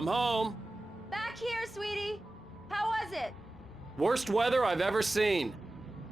I'm home. Back here, sweetie. How was it? Worst weather I've ever seen.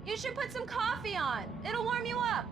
You should put some coffee on. It'll warm you up.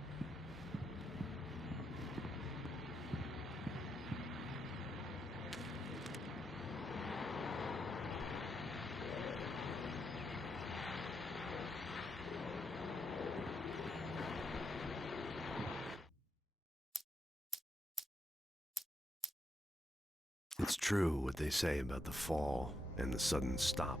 It's true what they say about the fall and the sudden stop.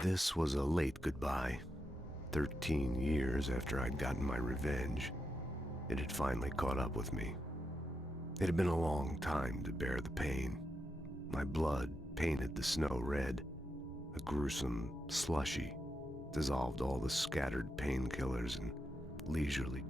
This was a late goodbye. 13 years after I'd gotten my revenge, it had finally caught up with me. It had been a long time to bear the pain. My blood painted the snow red. A gruesome slushy dissolved all the scattered painkillers and leisurely...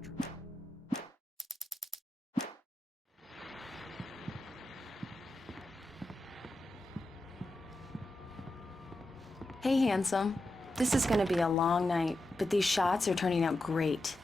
Hey, handsome. This is gonna be a long night, but these shots are turning out great.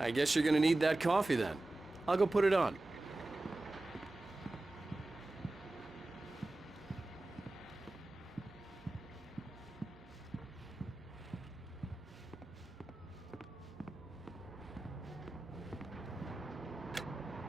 I guess you're gonna need that coffee then. I'll go put it on.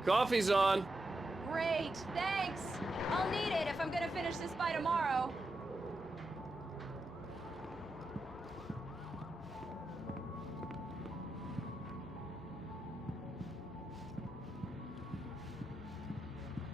Coffee's on. Great, thanks. I'll need it if I'm gonna finish this by tomorrow.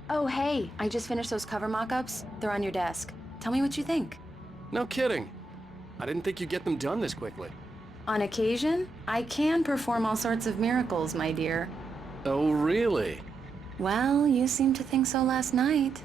Oh, hey, I just finished those cover mock-ups. They're on your desk. Tell me what you think. No kidding. I didn't think you'd get them done this quickly. On occasion, I can perform all sorts of miracles, my dear. Oh, really? Well, you seemed to think so last night.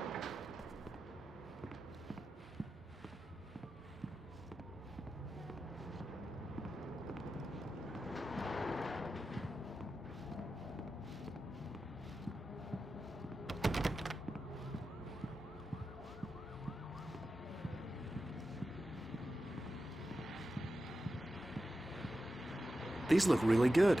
These look really good.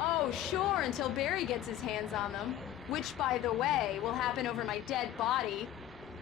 Oh, sure, until Barry gets his hands on them. Which, by the way, will happen over my dead body.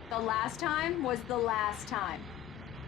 The last time was the last time.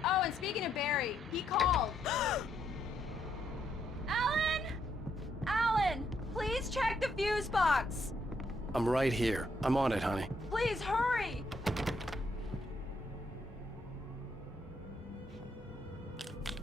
Oh, and speaking of Barry, he called. Alan! Alan, please check the fuse box. I'm right here. I'm on it, honey. Please hurry!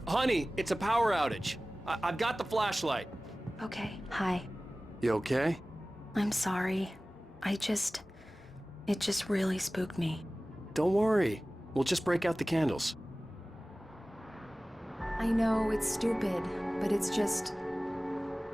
Honey, it's a power outage. I've got the flashlight. Okay, hi. You okay? I'm sorry. It just really spooked me. Don't worry. We'll just break out the candles. I know it's stupid, but it's just...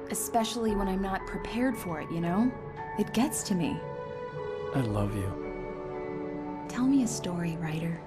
especially when I'm not prepared for it, you know? It gets to me. I love you. Tell me a story, writer.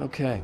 Okay.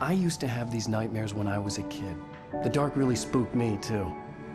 I used to have these nightmares when I was a kid. The dark really spooked me, too.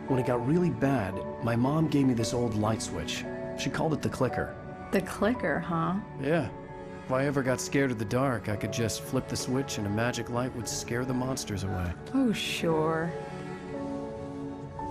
When it got really bad, my mom gave me this old light switch. She called it the clicker. The clicker, huh? Yeah. If I ever got scared of the dark, I could just flip the switch and a magic light would scare the monsters away. Oh, sure.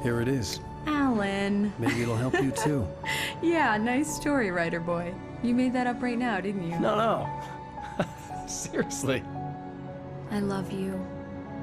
Here it is. Alan. Maybe it'll help you, too. Yeah, nice story, writer boy. You made that up right now, didn't you? No. Seriously. I love you,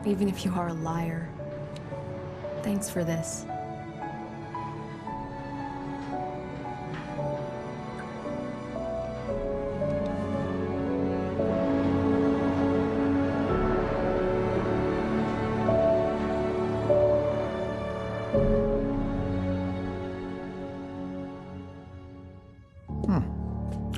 even if you are a liar. Thanks for this.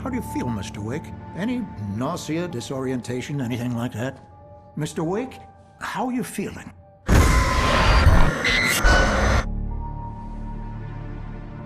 How do you feel, Mr. Wake? Any nausea, disorientation, anything like that? Mr. Wake, how are you feeling?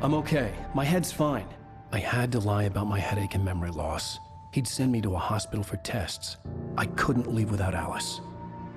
I'm okay. My head's fine. I had to lie about my headache and memory loss. He'd send me to a hospital for tests. I couldn't leave without Alice.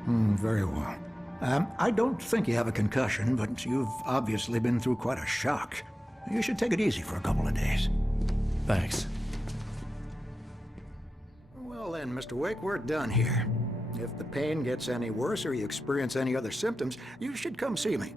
Very well. I don't think you have a concussion, but you've obviously been through quite a shock. You should take it easy for a couple of days. Thanks. Well then, Mr. Wake, we're done here. If the pain gets any worse or you experience any other symptoms, you should come see me.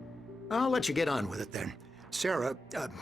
I'll let you get on with it then. Sarah,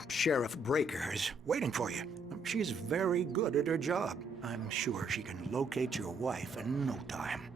Sheriff Breaker, is waiting for you. She's very good at her job. I'm sure she can locate your wife in no time.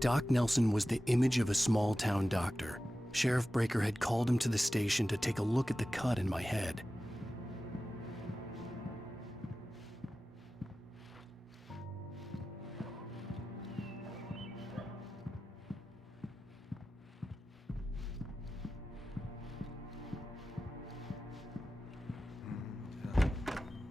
Doc Nelson was the image of a small-town doctor. Sheriff Breaker had called him to the station to take a look at the cut in my head.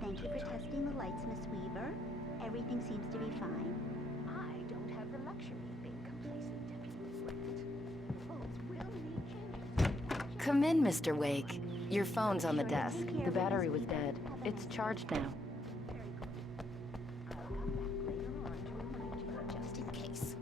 Thank you for testing the lights, Miss Weaver. Everything seems to be fine. I don't have the luxury of being complacent. Folks will need changes. Come in, Mr. Wake. Your phone's on the desk. The battery was dead. It's charged now. I'll come back later on to remind you, just in case.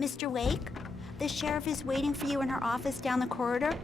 Mr. Wake, the sheriff is waiting for you in her office down the corridor.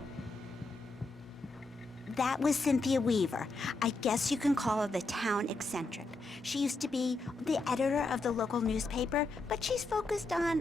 That was Cynthia Weaver. I guess you can call her the town eccentric. She used to be the editor of the local newspaper, but she's focused on,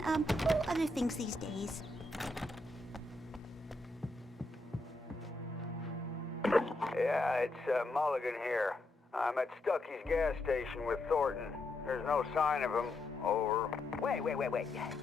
other things these days. Yeah, it's Mulligan here. I'm at Stucky's gas station with Thornton. There's no sign of him. Over. Wait.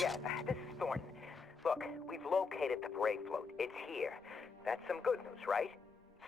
Yeah, this is Thornton. Look, we've located the brake float. It's here. That's some good news, right?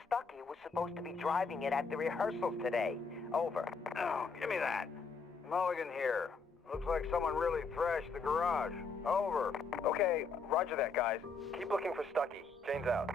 Stucky was supposed to be driving it at the rehearsals today. Over. Oh, give me that. Mulligan here. Looks like someone really thrashed the garage. Over. Okay, roger that, guys. Keep looking for Stucky. Jane's out.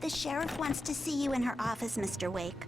The sheriff wants to see you in her office, Mr. Wake.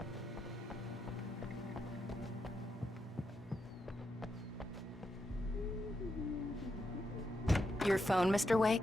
Your phone, Mr. Wake?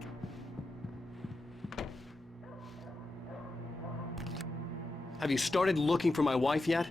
Have you started looking for my wife yet?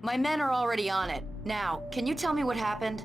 My men are already on it. Now, can you tell me what happened?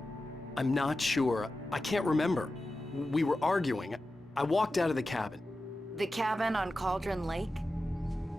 I'm not sure. I can't remember. We were arguing. I walked out of the cabin. The cabin on Cauldron Lake?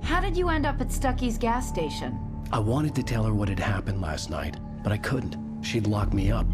How did you end up at Stucky's gas station? I wanted to tell her what had happened last night, but I couldn't. She'd lock me up.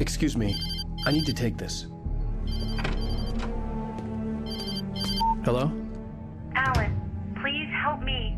Excuse me. I need to take this. Hello? Alan, please help me.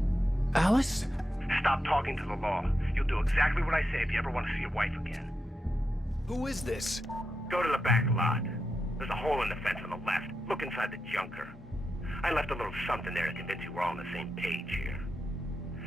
Alice? Stop talking to the law. You'll do exactly what I say if you ever want to see your wife again. Who is this? Go to the back lot. There's a hole in the fence on the left. Look inside the junker. I left a little something there to convince you we're all on the same page here.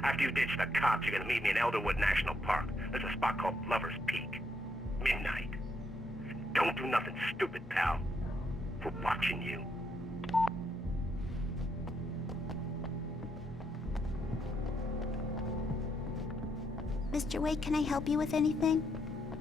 After you ditch the cops, you're gonna meet me in Elderwood National Park. There's a spot called Lover's Peak. Midnight. Don't do nothing stupid, pal. We're watching you. Mr. Wake, can I help you with anything?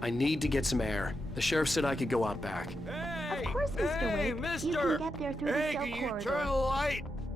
I need to get some air. The sheriff said I could go out back. Of course, Mr. Wake. Mister! You can get there through the cell Can you corridor. turn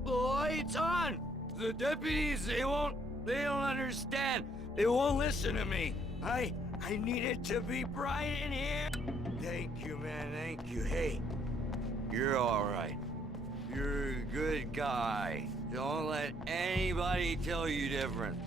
the lights on? The deputies, they don't understand. They won't listen to me. I need it to be bright in here. Thank you, man, thank you. Hey, you're all right. You're a good guy. Don't let anybody tell you different.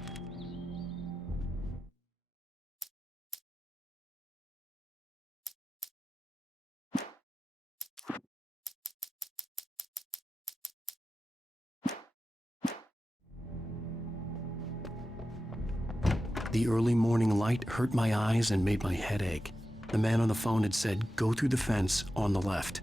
The early morning light hurt my eyes and made my head ache. The man on the phone had said, go through the fence on the left.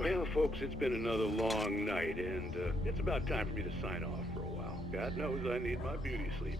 Well, folks, it's been another long night, and it's about time for me to sign off for a while. God knows I need my beauty sleep.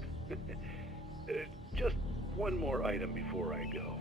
Just one more item before I go.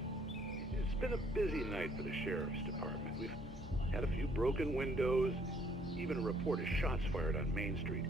It's been a busy night for the sheriff's department. We've had a few broken windows, even a report of shots fired on Main Street.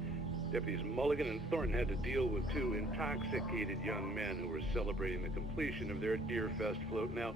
Deputies Mulligan and Thornton had to deal with two intoxicated young men who were celebrating the completion of their Deerfest float. Now,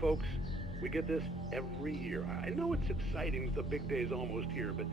folks, we get this every year. I know it's exciting, the big day's almost here, but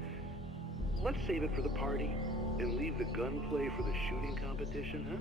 let's save it for the party and leave the gunplay for the shooting competition, huh?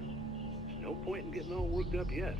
There's no point in getting all worked up yet.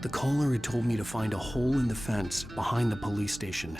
The caller had told me to find a hole in the fence behind the police station.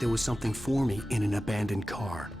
There was something for me in an abandoned car.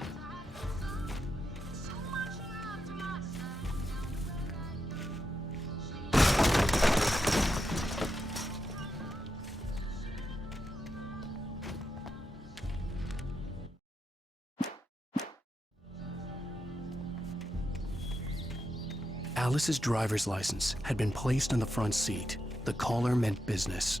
Alice's driver's license had been placed on the front seat. The caller meant business.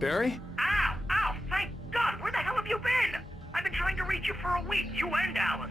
Barry? Ow! Ow! Thank God! Where the hell have you been? I've been trying to reach you for a week, you and Alice.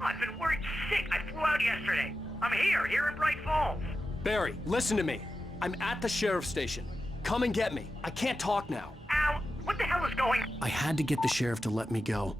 I've been worried sick. I flew out yesterday. I'm here in Bright Falls. Barry, listen to me. I'm at the sheriff's station. Come and get me. I can't talk now. Ow! What the hell is going on? I had to get the sheriff to let me go.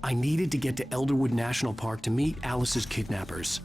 I needed to get to Elderwood National Park to meet Alice's kidnappers.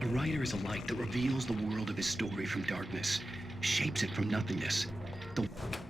A writer is a light that reveals the world of his story from darkness, shapes it from nothingness.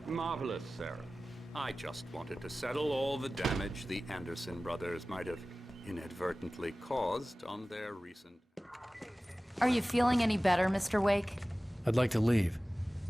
Marvelous, Sarah. I just wanted to settle all the damage the Anderson brothers might have inadvertently caused on their recent... Are you feeling any better, Mr. Wake? I'd like to leave.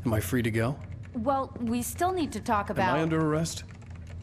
Am I free to go? Well, we still need to talk about... Am I under arrest?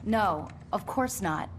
No, of course not.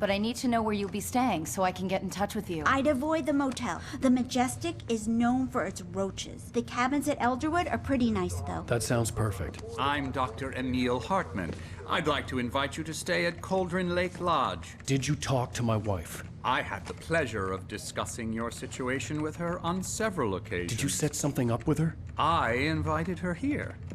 But I need to know where you'll be staying so I can get in touch with you. I'd avoid the motel. The Majestic is known for its roaches. The cabins at Elderwood are pretty nice, though. That sounds perfect. I'm Dr. Emil Hartman. I'd like to invite you to stay at Cauldron Lake Lodge. Did you talk to my wife? I had the pleasure of discussing your situation with her on several occasions. Did you set something up with her? I invited her here.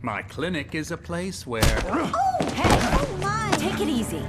My clinic is a place where... Oh! Hey! Oh, my! Take it easy.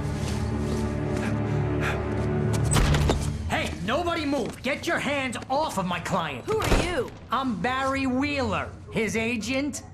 Hey, nobody move! Get your hands off of my client! Who are you? I'm Barry Wheeler, his agent.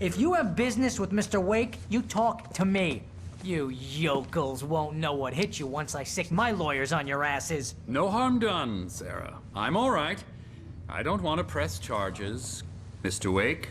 If you have business with Mr. Wake, you talk to me. You yokels won't know what hit you once I sick my lawyers on your asses. No harm done, Sarah. I'm all right. I don't want to press charges. Mr. Wake,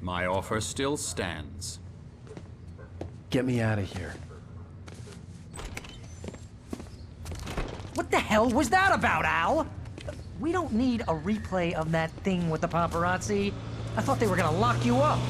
my offer still stands. Get me out of here. What the hell was that about, Al? We don't need a replay of that thing with the paparazzi. I thought they were gonna lock you up.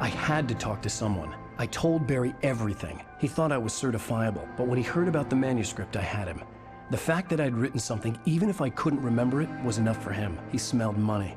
I had to talk to someone. I told Barry everything. He thought I was certifiable, but when he heard about the manuscript, I had him. The fact that I'd written something, even if I couldn't remember it, was enough for him. He smelled money.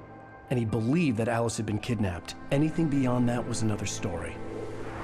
And he believed that Alice had been kidnapped. Anything beyond that was another story.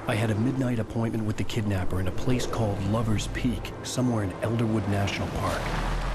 I had a midnight appointment with the kidnapper in a place called Lover's Peak, somewhere in Elderwood National Park.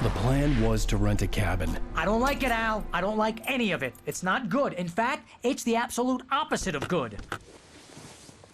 The plan was to rent a cabin. I don't like it, Al. I don't like any of it. It's not good. In fact, it's the absolute opposite of good.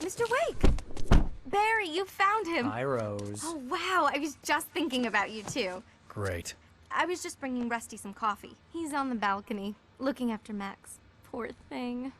Mr. Wake! Barry, you found him. Hi, Rose. Oh, wow. I was just thinking about you, too. Great. I was just bringing Rusty some coffee. He's on the balcony, looking after Max. Poor thing.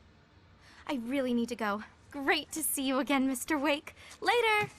I really need to go. Great to see you again, Mr. Wake. Later!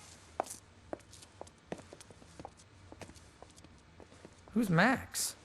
Who's Max?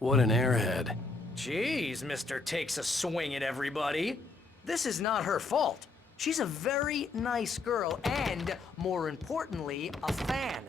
What an airhead. Jeez, Mr. Takes a swing at everybody. This is not her fault. She's a very nice girl and, more importantly, a fan.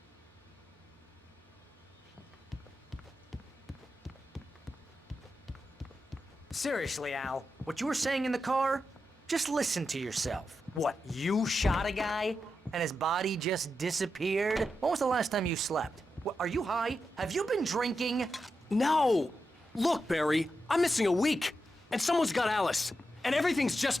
Seriously, Al, what you were saying in the car? Just listen to yourself. What, you shot a guy and his body just disappeared? When was the last time you slept? What, are you high? Have you been drinking? No! Look, Barry, I'm missing a week, and someone's got Alice, and everything's just...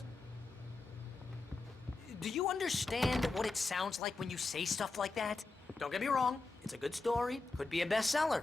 Do you understand what it sounds like when you say stuff like that? Don't get me wrong, it's a good story, could be a bestseller.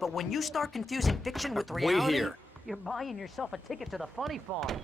But when you start confusing fiction with reality... Wait here. You're buying yourself a ticket to the funny farm.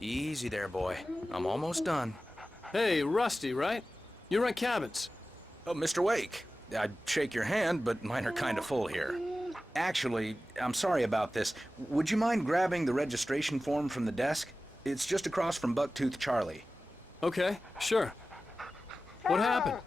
Easy there, boy. I'm almost done. Hey, Rusty, right? You rent cabins. Oh, Mr. Wake. I'd shake your hand, but mine are kind of full here. Actually, I'm sorry about this. Would you mind grabbing the registration form from the desk? It's just across from Bucktooth Charlie. Okay, sure. What happened?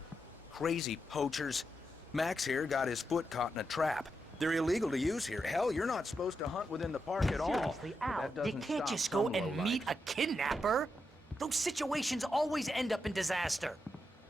Crazy poachers. Max here got his foot caught in a trap. They're illegal to use here. Hell, you're not supposed to hunt within the park at all. Seriously, Al, you can't just go and meet a kidnapper. Those situations always end up in disaster.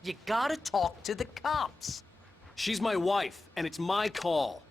You gotta talk to the cops. She's my wife, and it's my call.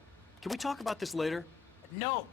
Can we talk about this later? No.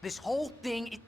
This whole thing...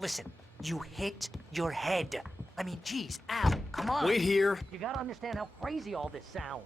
Listen, you hit your head. I mean, geez, Al, come on. Wait here. You gotta understand how crazy all this sounds.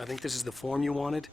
I think this is the form you wanted.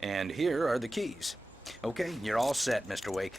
And here are the keys. Okay, you're all set, Mr. Wake.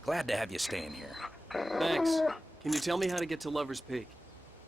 Glad to have you staying here. Thanks. Can you tell me how to get to Lover's Peak?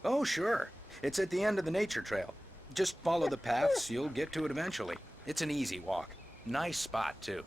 Oh, sure. It's at the end of the nature trail. Just follow the paths, you'll get to it eventually. It's an easy walk. Nice spot, too.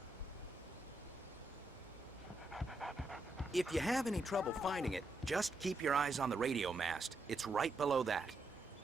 If you have any trouble finding it, just keep your eyes on the radio mast. It's right below that.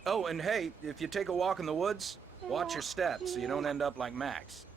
Oh, and hey, if you take a walk in the woods, watch your steps so you don't end up like Max.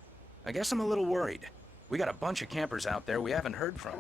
I guess I'm a little worried. We got a bunch of campers out there we haven't heard from.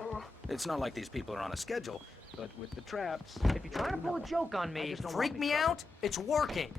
It's not like these people are on a schedule, but with the traps... If you're trying to pull a joke on me, freak me out, it's working.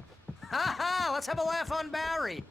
Ha ha! Let's have a laugh on Barry.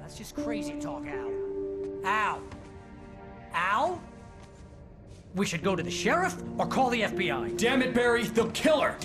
That's just crazy talk, Al. Al? Al? We should go to the sheriff or call the FBI. Damn it, Barry, they'll kill her!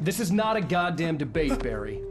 This is not a goddamn debate, Barry.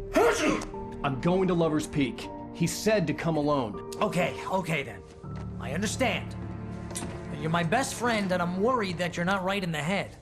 I'm going to Lover's Peak. He said to come alone. Okay then. I understand. You're my best friend and I'm worried that you're not right in the head.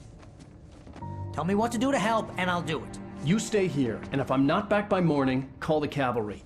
Tell me what to do to help and I'll do it. You stay here, and if I'm not back by morning, call the cavalry.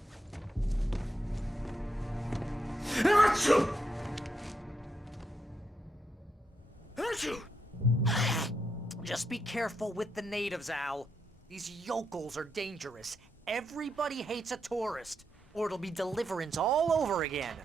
Just be careful with the natives, Al. These yokels are dangerous. Everybody hates a tourist, or it'll be Deliverance all over again.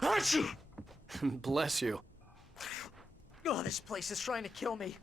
Bless you. Oh, this place is trying to kill me.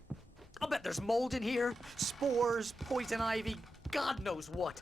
I'll bet there's mold in here, spores, poison ivy, God knows what.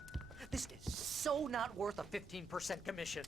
This is so not worth a 15% commission.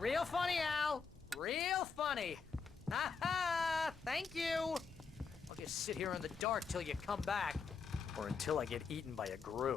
Real funny, Al. Real funny. Ha ha! Thank you. I'll just sit here in the dark till you come back. Or until I get eaten by a grue.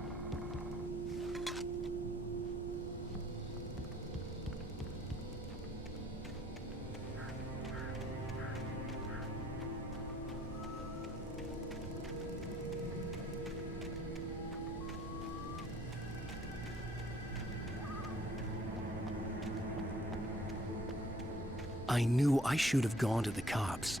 I knew I should have gone to the cops.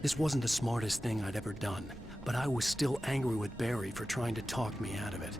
This wasn't the smartest thing I'd ever done, but I was still angry with Barry for trying to talk me out of it.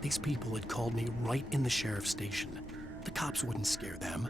These people had called me right in the sheriff's station. The cops wouldn't scare them,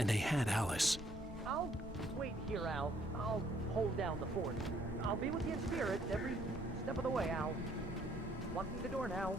and they had Alice. I'll wait here, Al. I'll hold down the fort. I'll be with you in spirit every step of the way, Al. Locking the door now.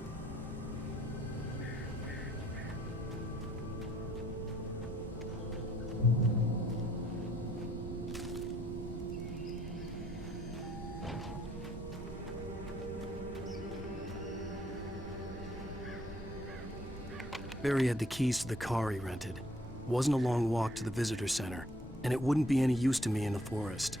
Barry had the keys to the car he rented. It wasn't a long walk to the visitor center, and it wouldn't be any use to me in the forest.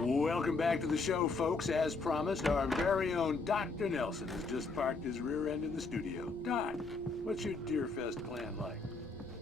Welcome back to the show, folks. As promised, our very own Dr. Nelson has just parked his rear end in the studio. Doc, what's your Deerfest plan like?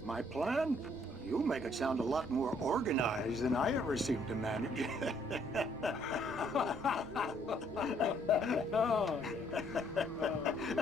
My plan? You make it sound a lot more organized than I ever seem to manage.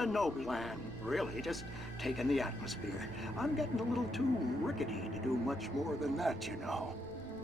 No plan, really, just taking the atmosphere. I'm getting a little too rickety to do much more than that, you know.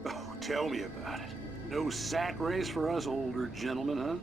Oh, tell me about it. No sack race for us older gentlemen,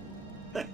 huh?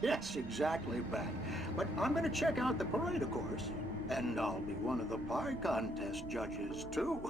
Yes, exactly, Pat. But I'm gonna check out the parade, of course. And I'll be one of the pie contest judges, too.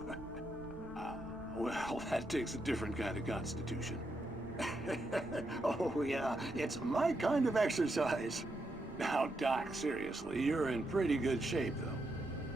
Well, that takes a different kind of constitution. Oh, yeah, it's my kind of exercise. Now, Doc, seriously, you're in pretty good shape, though.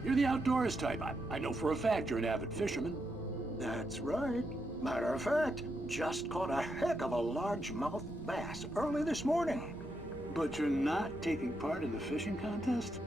You're the outdoors type. I know for a fact you're an avid fisherman. That's right. Matter of fact, just caught a heck of a largemouth bass early this morning. But you're not taking part in the fishing contest?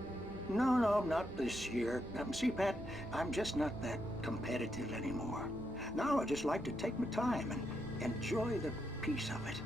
No, not this year. See, Pat, I'm just not that competitive anymore. Now I just like to take my time and enjoy the peace of it.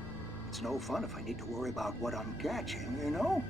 It's no fun if I need to worry about what I'm catching, you know?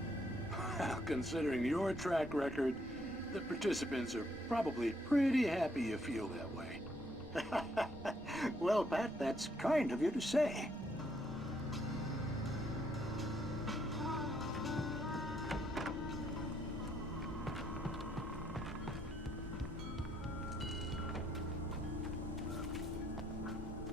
Well, considering your track record, the participants are probably pretty happy you feel that way. Well, Pat, that's kind of you to say.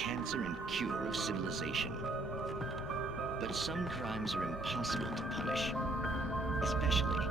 cancer and cure of civilization. But some crimes are impossible to punish, especially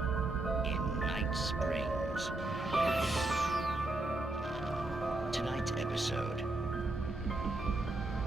in Night Springs. Tonight's episode,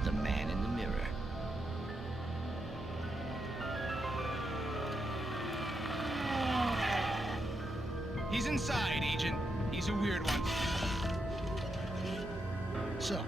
The Man in the Mirror. He's inside, Agent. He's a weird one. So,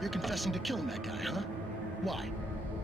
you're confessing to killing that guy, huh? Why?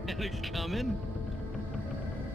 And it coming?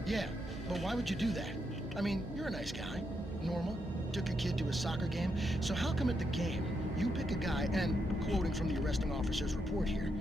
Yeah, but why would you do that? I mean, you're a nice guy. Normal. Took a kid to a soccer game. So how come at the game, you pick a guy and, quoting from the arresting officer's report here,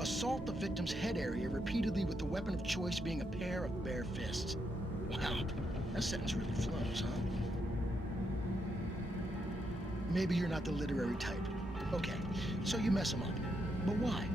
assault the victim's head area repeatedly with the weapon of choice being a pair of bare fists? Wow, that sentence really flows, huh? Maybe you're not the literary type. Okay, so you mess him up. But why?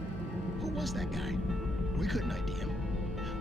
Who was that guy? We couldn't ID him.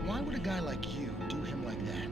Why would a guy like you do him like that?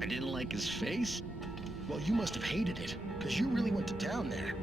I didn't like his face? Well, you must have hated it, because you really went to town there.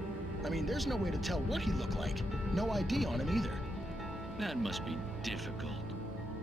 I mean, there's no way to tell what he looked like. No ID on him either. That must be difficult.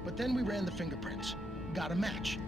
But then we ran the fingerprints. Got a match.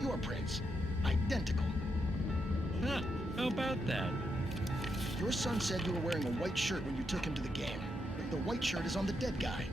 Your prints. Identical. Huh, how about that? Your son said you were wearing a white shirt when you took him to the game. The white shirt is on the dead guy.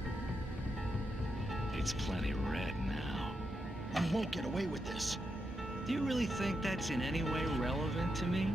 It's plenty red now. You won't get away with this. Do you really think that's in any way relevant to me?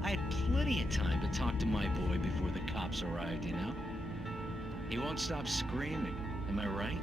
I had plenty of time to talk to my boy before the cops arrived, you know? He won't stop screaming, am I right?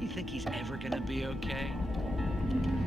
You think he's ever gonna be okay?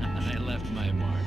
I left my mark.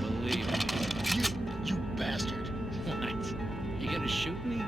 Believe me. You bastard. What? You gonna shoot me?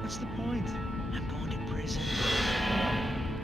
What's the point? I'm going to prison.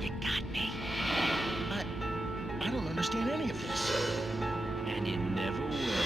You got me. I don't understand any of this. And you never will.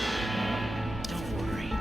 Don't worry.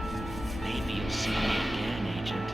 Maybe you'll see me again, Agent.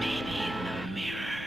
Maybe in the mirror.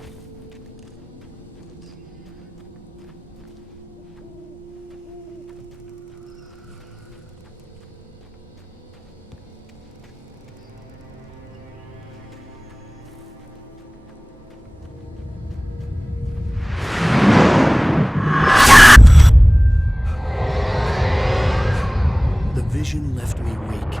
vision left me weak.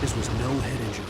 This was no head injury.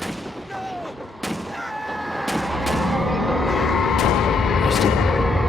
Rusty,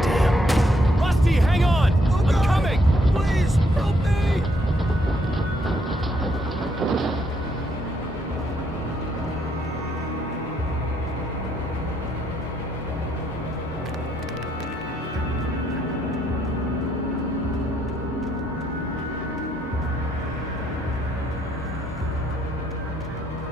damn. Rusty, hang on! I'm coming! Please, help me!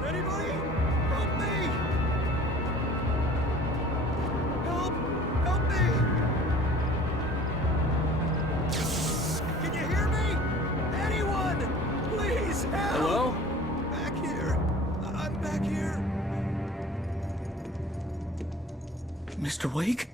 Anybody? Help me! Help me! Can you hear me? Hello? Back here. I'm back here. Mr. Wake?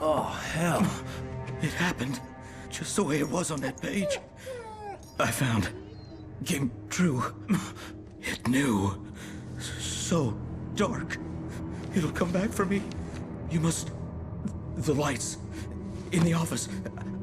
Oh, hell. It happened just the way it was on that page. I found. Came true. It knew. So dark. It'll come back for me. You must... The lights. In the office.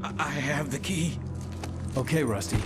I have the key. Okay, Rusty.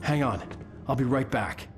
Hang on. I'll be right back.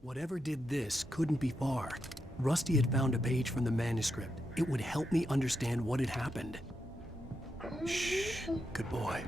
Whatever did this couldn't be far. Rusty had found a page from the manuscript. It would help me understand what had happened. Shh. Good boy.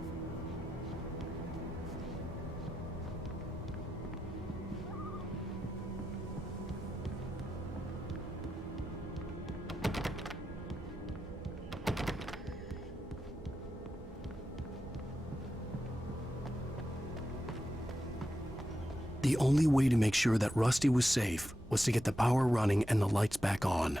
The only way to make sure that Rusty was safe was to get the power running and the lights back on.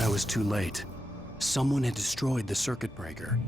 I was too late. Someone had destroyed the circuit breaker.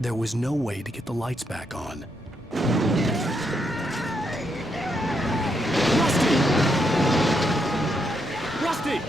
There was no way to get the lights back on. Rusty! Rusty!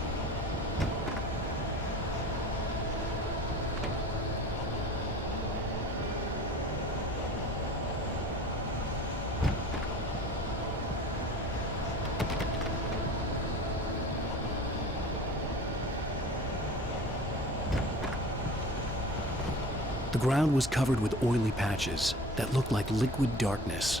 The ground was covered with oily patches that looked like liquid darkness.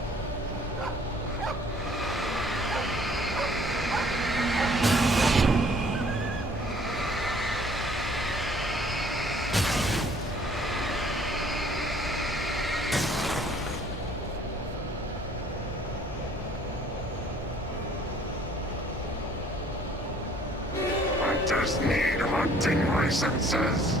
Hunters need hunting licenses.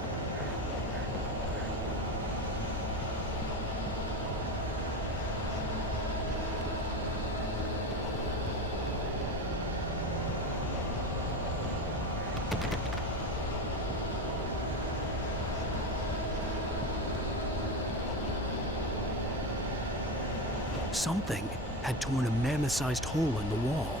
Something had torn a mammoth-sized hole in the wall.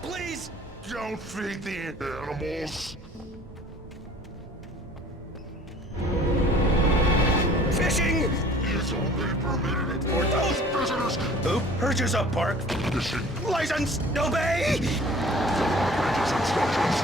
Please don't feed the animals. Fishing is only permitted for those visitors who purchase a park fishing license. Obey operator's instructions.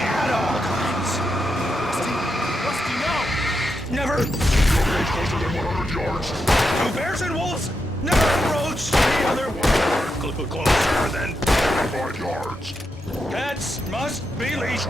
at all times. Rusty, no! Never. You're closer than 100 yards. To bears and wolves. Never approach any other closer than 5 yards. Cats must be leashed.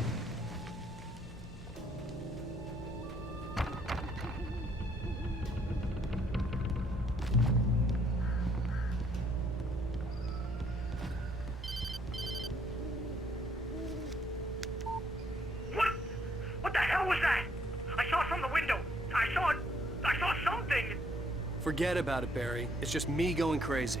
Forget about it, Barry. It's just me going crazy.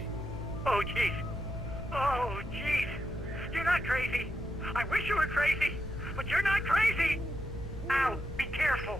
Oh, jeez. Oh, jeez. You're not crazy. I wish you were crazy, but you're not crazy. Ow, be careful.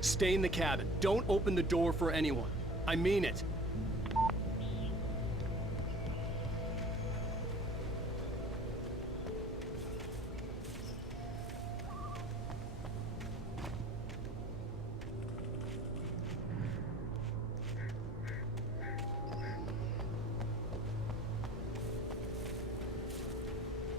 Stay in the cabin. Don't open the door for anyone. I mean it.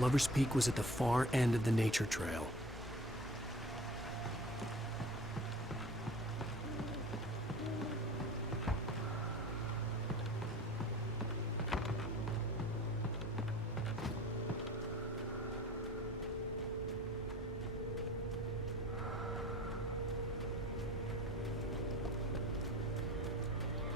Lover's Peak was at the far end of the nature trail.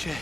Shit.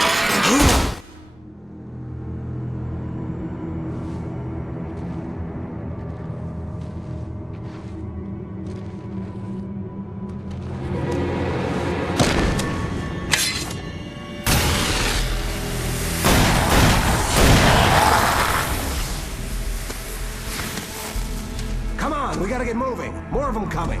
We gotta get moving. More of them coming.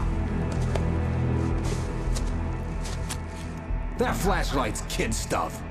That flashlight's kid stuff.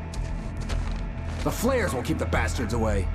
The flares will keep the bastards away.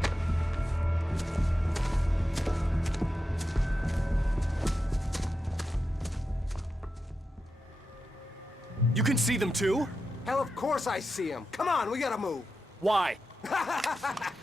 You can see them too? Hell, of course I see them. Come on, we gotta move. Why?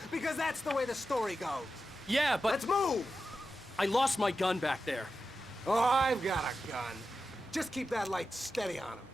Because that's the way the story goes. Yeah, but... Let's move! I lost my gun back there. Oh, I've got a gun. Just keep that light steady on him.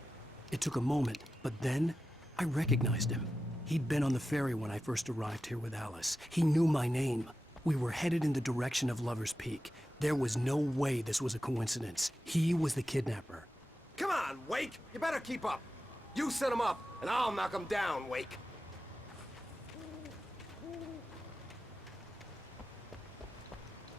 It took a moment, but then I recognized him. He'd been on the ferry when I first arrived here with Alice. He knew my name. We were headed in the direction of Lover's Peak. There was no way this was a coincidence. He was the kidnapper. Come on, Wake! You better keep up. You set him up, and I'll knock him down, Wake.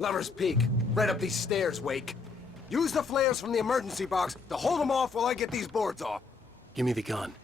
Lover's Peak. Right up these stairs, Wake. Use the flares from the emergency box to hold them off while I get these boards off. Give me the gun.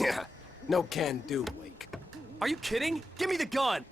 Yeah, no can do, Wake. Are you kidding? Give me the gun!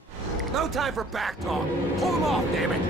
No time for back talk. Hold them off, damn it!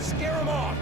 Scare them off!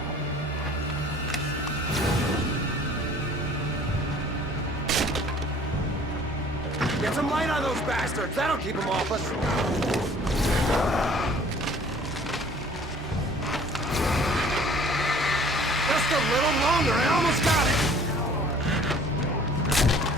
Get some light on those bastards! That'll keep them off us! Just a little longer, I almost got it!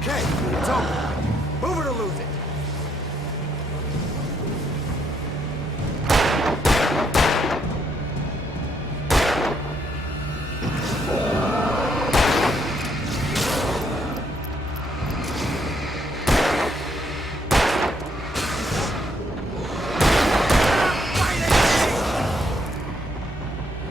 Okay, it's over. Move it or lose it.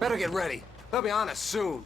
Better get ready. They'll be on us soon.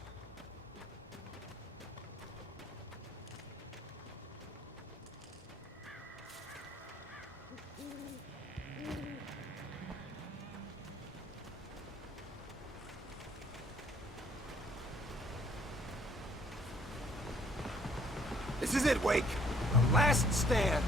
This is it, Wake. The last stand.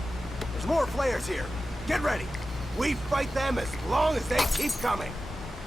There's more flares here. Get ready. We fight them as long as they keep coming.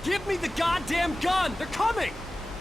Give me the goddamn gun! They're coming!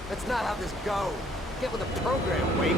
That's not how this goes. Get with the program, Wake.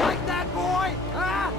Like that, boy? Huh?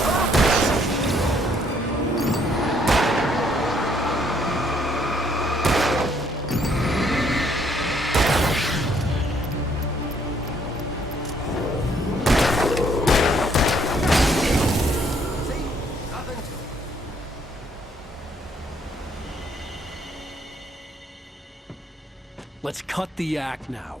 Let's cut the act now.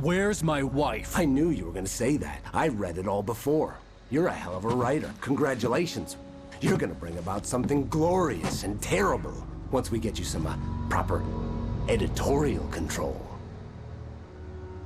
Where's my wife? I knew you were gonna say that. I read it all before. You're a hell of a writer. Congratulations. You're gonna bring about something glorious and terrible once we get you some proper editorial control.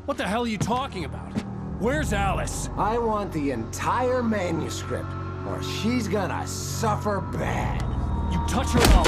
What the hell are you talking about? Where's Alice? I want the entire manuscript, or she's gonna suffer bad. You touch her up.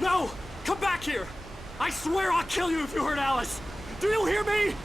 No! Come back here! I swear I'll kill you if you hurt Alice! Do you hear me?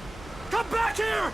Come back here!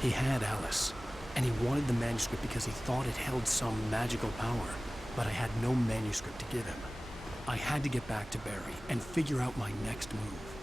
He had Alice, and he wanted the manuscript because he thought it held some magical power. but I had no manuscript to give him. I had to get back to Barry and figure out my next move.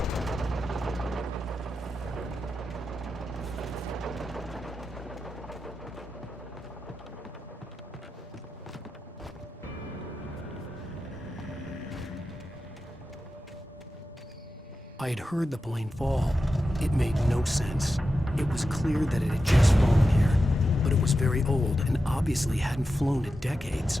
I had heard the plane fall. It made no sense. It was clear that it had just fallen here, but it was very old and obviously hadn't flown in decades.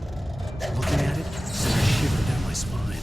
Looking at it sent a shiver down my spine.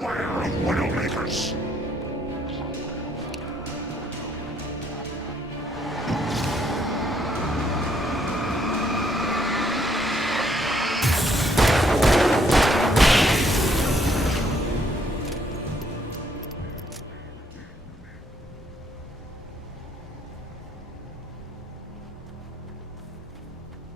Beware of Widowmakers!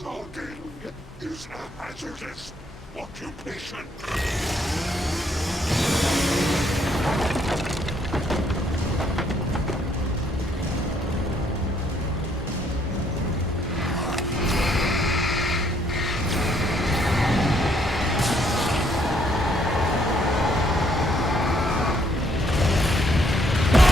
Logging is a hazardous occupation.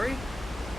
Barry?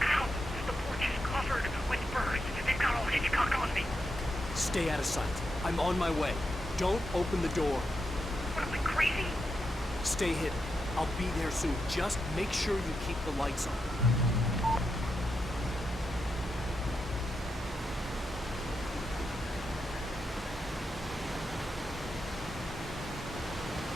Ow! The porch is covered with birds. They've got all Hitchcock on me. Stay out of sight. I'm on my way. Don't open the door. What, am I crazy? Stay hidden. I'll be there soon. Just make sure you keep the lights on.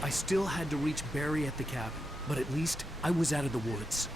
I still had to reach Barry at the cabin, but at least I was out of the woods.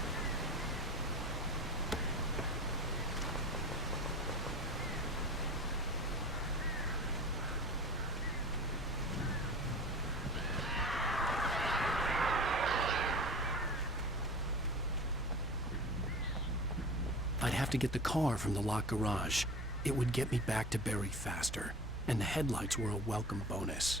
I'd have to get the car from the locked garage. It would get me back to Barry faster, and the headlights were a welcome bonus.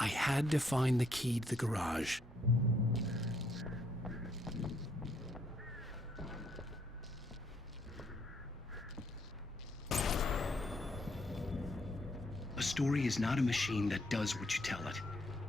I had to find the key to the garage. A story is not a machine that does what you tell it.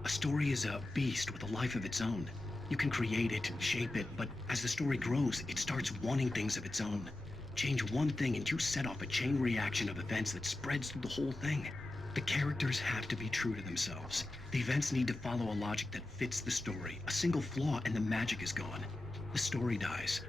A story is a beast with a life of its own. You can create it, shape it, but as the story grows, it starts wanting things of its own. Change one thing and you set off a chain reaction of events that spreads through the whole thing. The characters have to be true to themselves. The events need to follow a logic that fits the story. A single flaw and the magic is gone. The story dies.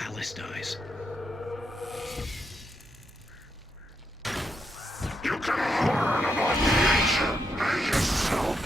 Alice dies. You can learn about nature and yourself.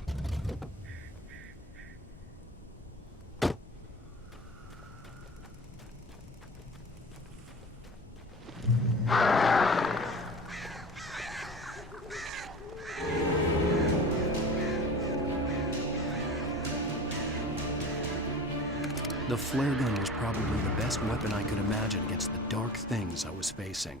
The flare gun was probably the best weapon I could imagine against the dark things I was facing.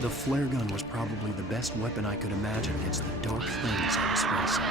The flare gun was probably the best weapon I could imagine against the dark things I was facing.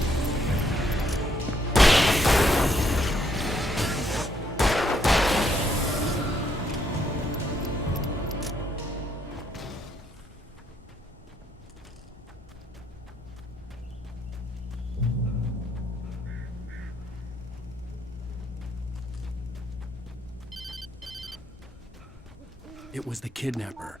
It was the kidnapper.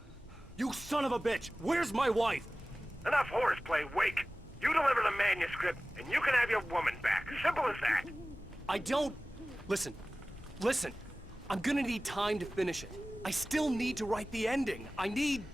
You son of a bitch! Where's my wife? Enough horseplay, Wake. You deliver the manuscript, and you can have your woman back. Simple as that. I don't... Listen. I'm gonna need time to finish it. I still need to write the ending. I need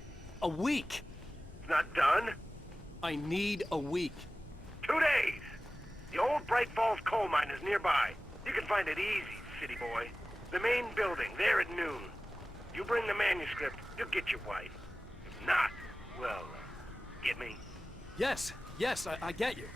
a week. It's not done? I need a week. 2 days. The old Bright Falls coal mine is nearby. You can find it easy, city boy. The main building, there at noon. You bring the manuscript, you'll get your wife. If not, well, get me? Yes, I get you.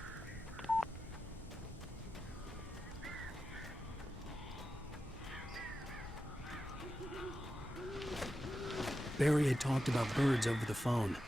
Barry had talked about birds over the phone.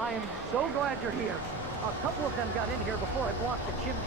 I am so glad you're here. A couple of them got in here before I blocked the chimney.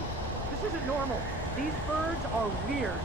This isn't normal. These birds are weird.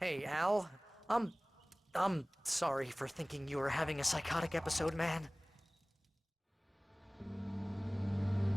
Hey, Al. I'm sorry for thinking you were having a psychotic episode, man.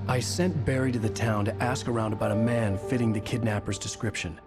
I sent Barry to the town to ask around about a man fitting the kidnapper's description.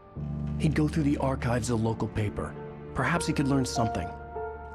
He'd go through the archives of the local paper. Perhaps he could learn something.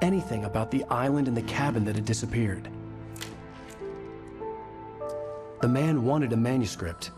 Anything about the island and the cabin that had disappeared. The man wanted a manuscript.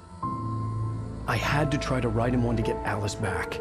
I had to try to write him one to get Alice back.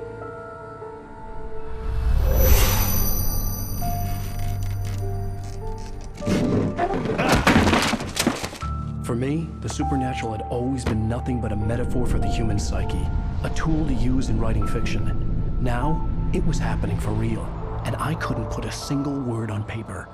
For me, the supernatural had always been nothing but a metaphor for the human psyche, a tool to use in writing fiction. Now, it was happening for real, and I couldn't put a single word on paper.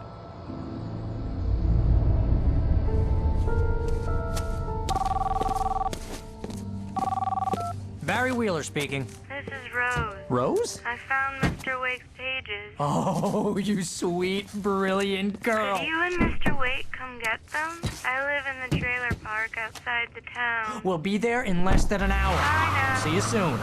Barry Wheeler speaking. This is Rose. Rose? I found Mr. Wake's pages. Oh, you sweet, brilliant girl. Could you and Mr. Wake come get them? I live in the trailer park outside the town. We'll be there in less than an hour. I know. See you soon.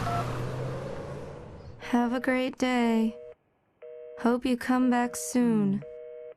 Have a great day. Hope you come back soon.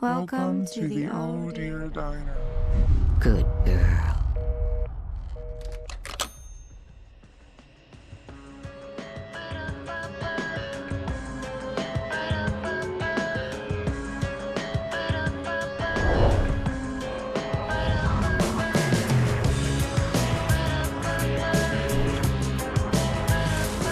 Welcome to the Oh Dear Diner. Good girl.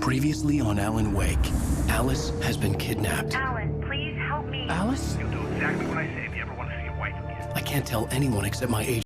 Previously on Alan Wake, Alice has been kidnapped. Alan, please help me. Alice? You'll do exactly what I say if you ever want to see your wife again. I can't tell anyone except my agent.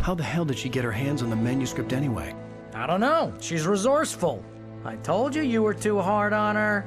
How the hell did she get her hands on the manuscript anyway? I don't know. She's resourceful. I told you were too hard on her.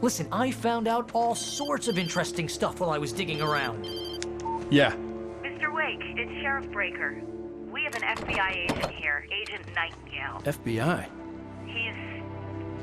Listen, I found out all sorts of interesting stuff while I was digging around. Yeah. Mr. Wake, it's Sheriff Breaker. We have an FBI agent here, Agent Nightingale. FBI? He's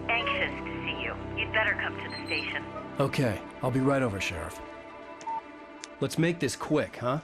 anxious to see you. You'd better come to the station. Okay, I'll be right over, Sheriff. Let's make this quick, huh?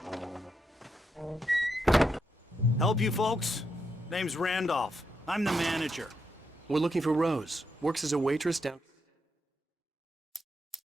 Help you folks? Name's Randolph. I'm the manager. We're looking for Rose. Works as a waitress down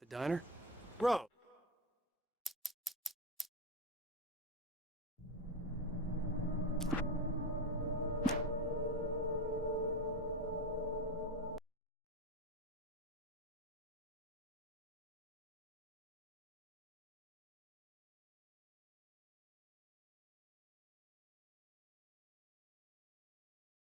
the diner? Rose.